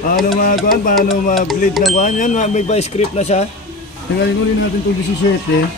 Paano mag-bleed ng kuhan. Yan, may by script na siya. Tingnan ulit natin itong 17.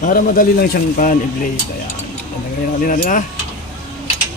Para madali lang siyang i-blade. Ayan. Tingnan natin ha.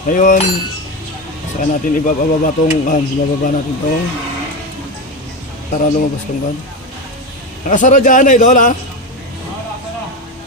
Ngayon, saka natin ibababa natin itong para lumabas itong kuhan. Nakasara dyan na idol ha.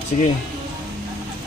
Sige.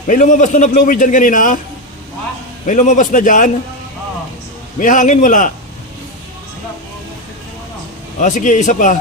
May lumabas na fluid dyan kanina. May lumabas na dyan. May hangin wala. Sige, isa pa.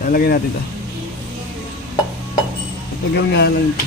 Lalagay natin ito. Tagal nga lang ito.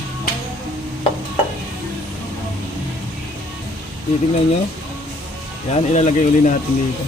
Titignan nyo. Yan, ilalagay uli natin dito.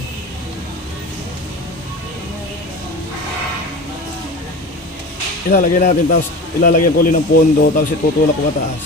Ilalagay natin, tapos ilalagay ko uli ng pondo, tapos itutulak ko mataas.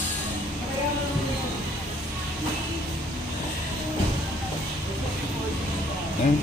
Yan.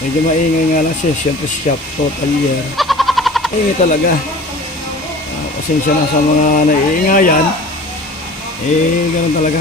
Medyo maingay nga lang siya, siyempre shop total year. Ingay talaga. Pasensya na sa mga naiingayan. Ganun talaga.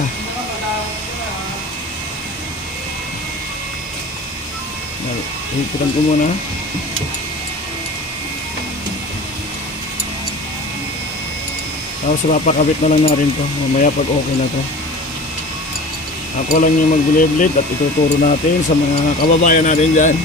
Hipitan ko muna. Tapos mapakabit na lang natin to. Mamaya pag okay na to. Ako lang yung mag-blade at ituturo natin sa mga kababayan natin dyan.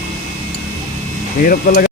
Mahirap talaga.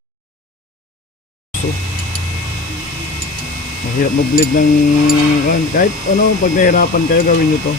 Mahirap mag-blade ng kahit ano, pag nahirapan kayo gawin nyo to.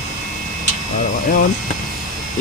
Ayan,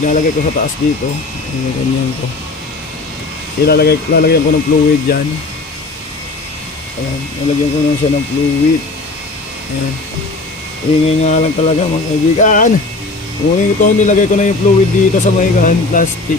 ilalagay ko sa taas dito. Ganyan ko. Lalagyan ko ng fluid dyan. Ayan, lalagyan ko na siya ng fluid. Ayan. Ingay nga lang talaga mga kaibigan. Ngunit ito, nilagay ko na yung fluid dito sa may plastic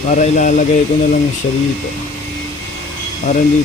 para ilalagay ko na lang siya dito para hindi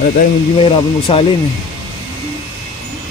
tayo hindi mahirapan magsalin.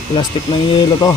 Plastic ng yelo to.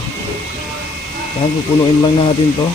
Yan, pupunuin lang natin to.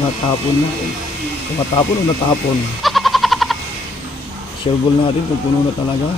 Natapon na. Matapon o natapon. Share ball natin kung puno na talaga.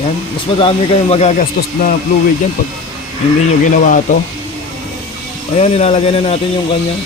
Yan, mas madami kayong magagastos na fluid yan pag hindi nyo ginawa to. Ayan, ilalagay na natin yung kanya.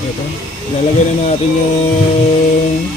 Ito, ilalagay na natin yung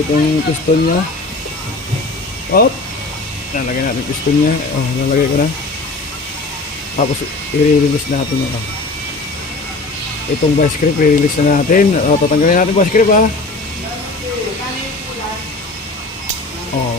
itong piston nya. Ilalagay natin yung piston nya. Ilalagay ko na. Tapos i-release natin ito. Itong vice grip, i-release na natin. Tatanggalin natin vice grip ha.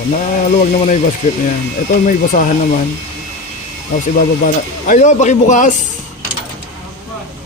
Naluwag naman na yung basket na yan. Ito may basahan naman. Tapos ibababa na. Ayun, pakibukas.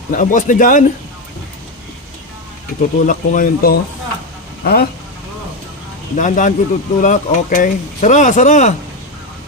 Nakabukas na dyan. Itutulak ko ngayon to. Ha? Daan-daan ko tutulak. Okay. Sara.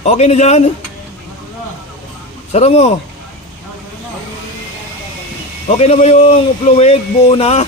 Okay na dyan. Sara mo. Okay na ba yung fluid? Buo na?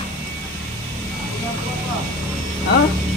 Ha?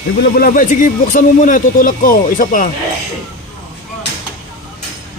May bula-bula ba? Sige, buksan mo muna. Tutulak ko. Isa pa.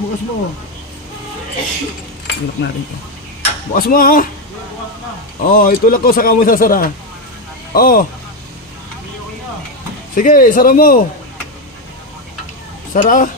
Bukas mo. Tulak natin ito. Bukas mo ha. Itulak ko. Saka mo sasara. Sige, sara mo. Sara.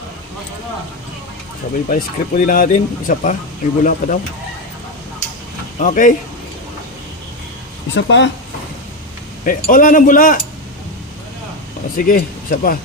Sabay pa script ulit natin. Isa pa. May bula pa daw. Okay. Isa pa. Wala nang bula. Sige, isa pa.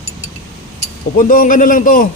Pupunduhan ka na lang to.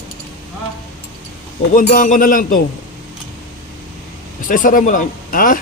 Pupunduhan ko na lang to. Basta isara mo lang. Ha?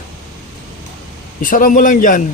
Isara mo lang dyan.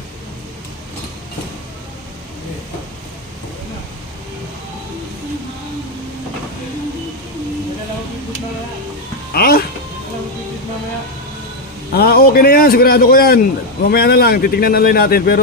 Okay na yan. Sigurado ko yan. Mamaya na lang. Titignan na lang natin. Pero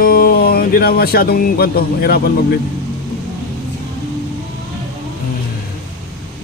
hindi na masyadong mahirapan mag-bleed.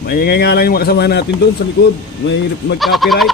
Maingay nga lang yung mga kasama natin doon sa likod. May mag-copyright.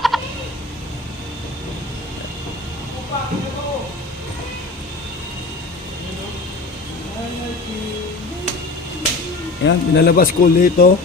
Yan, pinalabas ko dito.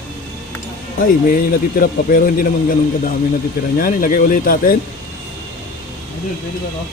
Ay, may natitira pa pero hindi naman ganun kadami natitira niyan. Ilagay ulit natin. Pwede ba no?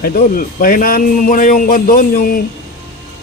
Idol, pahinaan mo muna yung kwan doon, yung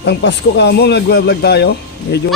Tang Pasko ka mo, nag-vlog tayo. Medyo...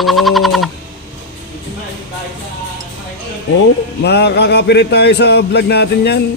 Oh, makaka-copyright tayo sa vlog natin yan.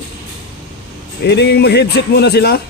Pwedeng mag-headset muna sila.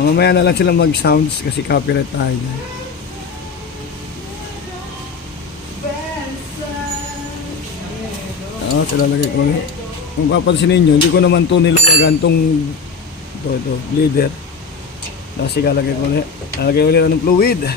Mamaya na lang sila mag-sounds kasi copyright tayo dyan. Sila lagay ko ulit. Kung papansin ninyo, hindi ko naman ito nilawagan itong leader. Kasi kalagay ko ulit. Kalagay ulit ng fluid.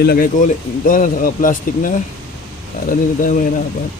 Nilagay ko ulit. Ito, saka plastic na. Para dito tayo mahirapan.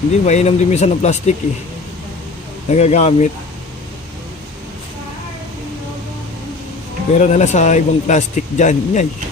Hindi, mainam din minsan ng plastic eh. Nagagamit. Pero nala sa ibang plastic dyan. Nyay.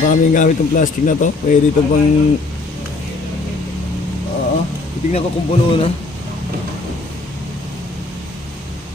Maraming gamit ng plastic na to. Pwede ito pang... titignan ko kung puno na.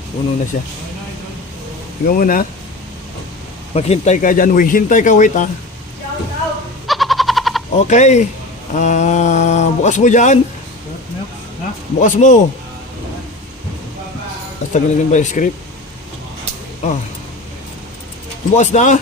Puno na siya. Tingnan mo na. Maghintay ka dyan. Hintay ka, wait ah. Okay. Bukas mo dyan. Bukas mo. Tapos tagalagin ba yung script? Bukas na.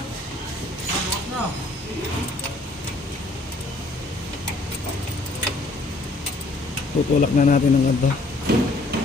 Tutulak na natin ng kanto.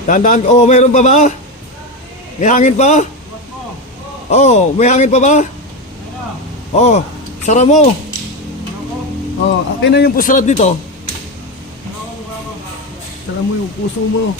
Tandaan, mayroon pa ba? May hangin pa? May hangin pa ba? Sara mo. Akin na yung pusrad nito. Sara mo yung puso mo.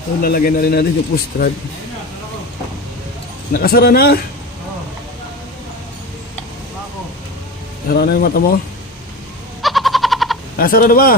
Ito, lalagyan na rin natin yung pusrad. Nakasara na? Sara na yung mata mo? Nasara na ba?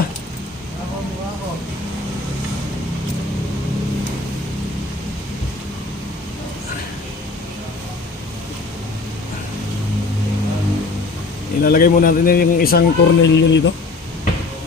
Ilalagay muna natin yung isang tornilyo dito.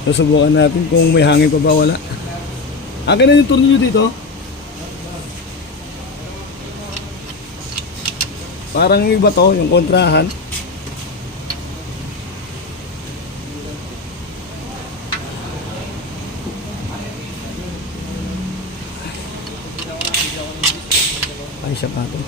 Susubukan natin kung may hangin pa ba, wala. Akin na yung tornilyo dito. Parang yung iba to, yung kontrahan. Ay, siya pa to.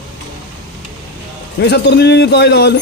Yung isang tornilyo nito, idol.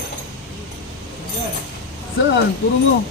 Saan? Turo mo.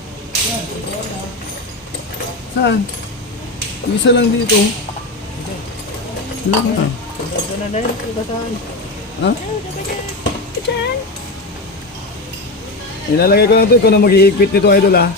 Saan? Yung isa lang dito. Ilan na? Ha? Ilalagay ko na ito. Ikaw na mag-iigpit nito, idol ha.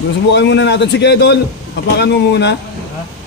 Subukan muna natin. Sige, idol. Apakan mo muna.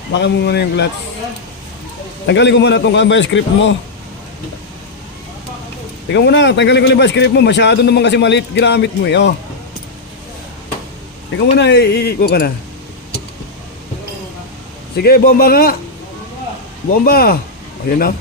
Apakan mo muna yung clutch. Tanggalin ko muna itong canvas script mo. Tingnan mo na, tanggalin ko yung script mo. Masyado naman kasi maliit ginamit mo eh. Tingnan mo na, iiko ka na. Sige, bomba nga. Bomba. Ayan na.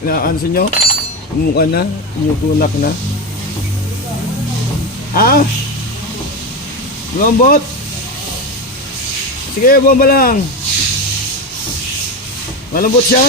Nakaansin nyo. Umukan na. Umutulak na. Lumambot. Sige, bomba lang. Malambot siya?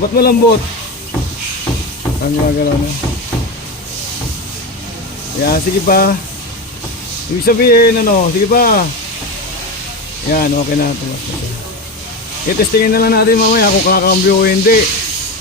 Ba't malambot? Ang gagalaw na. Yan, sige pa. Ibig sabihin, sige pa. Yan, okay na. Tumas na siya. I-testingin na lang natin mamaya kung kakambyo o hindi.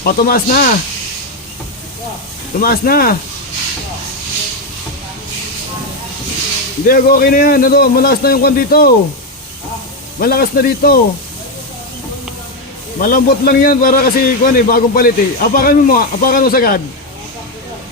Tumaas na. Tumaas na. Hindi, okay na yan. Malakas na yung kwan dito. Malakas na dito. Malambot lang yan para kasi kuan bagong palit eh. Apakan mo sagad.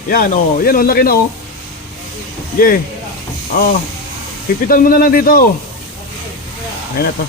Yan yan laki na Sige. Hipitan mo na lang dito. Ayun na to.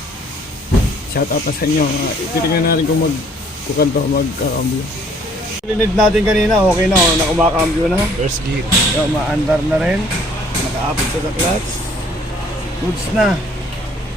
Shout out na sa inyo. Titingnan natin kung magkakambyo. Linid natin kanina, okay na nakumakambyo na. First gear. Maandar na rin. Nakaapit sa clutch. Goods na.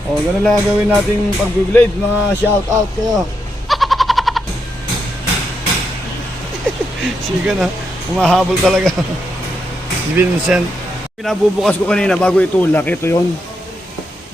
Ganun lang gawin natin pag-blade, mga shout out kayo. Siga na, umahabol talaga. Si Vincent. Pinabubukas ko kanina bago itulak, ito yon.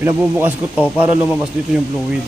pinabubukas ko to para lumabas dito yung fluid.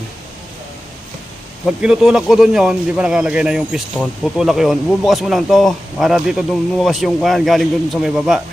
Pag tinutulak ko doon yon, di ba nakalagay na yung piston, putulak ko yun, bubukas mo lang to para dito lumabas yung kan galing doon sa may baba.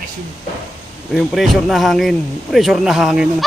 Yung pressure na hangin, ano?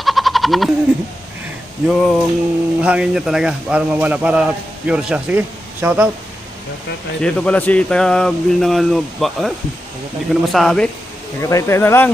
yung hangin niya talaga para mawala, para pure siya. Sige, shout out. Ito pala si taga-bil ng ano ba? Hindi ko na masabi. Taga-Taytay na lang.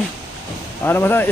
Ano masabi?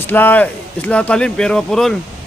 Isla Talim pero Purol.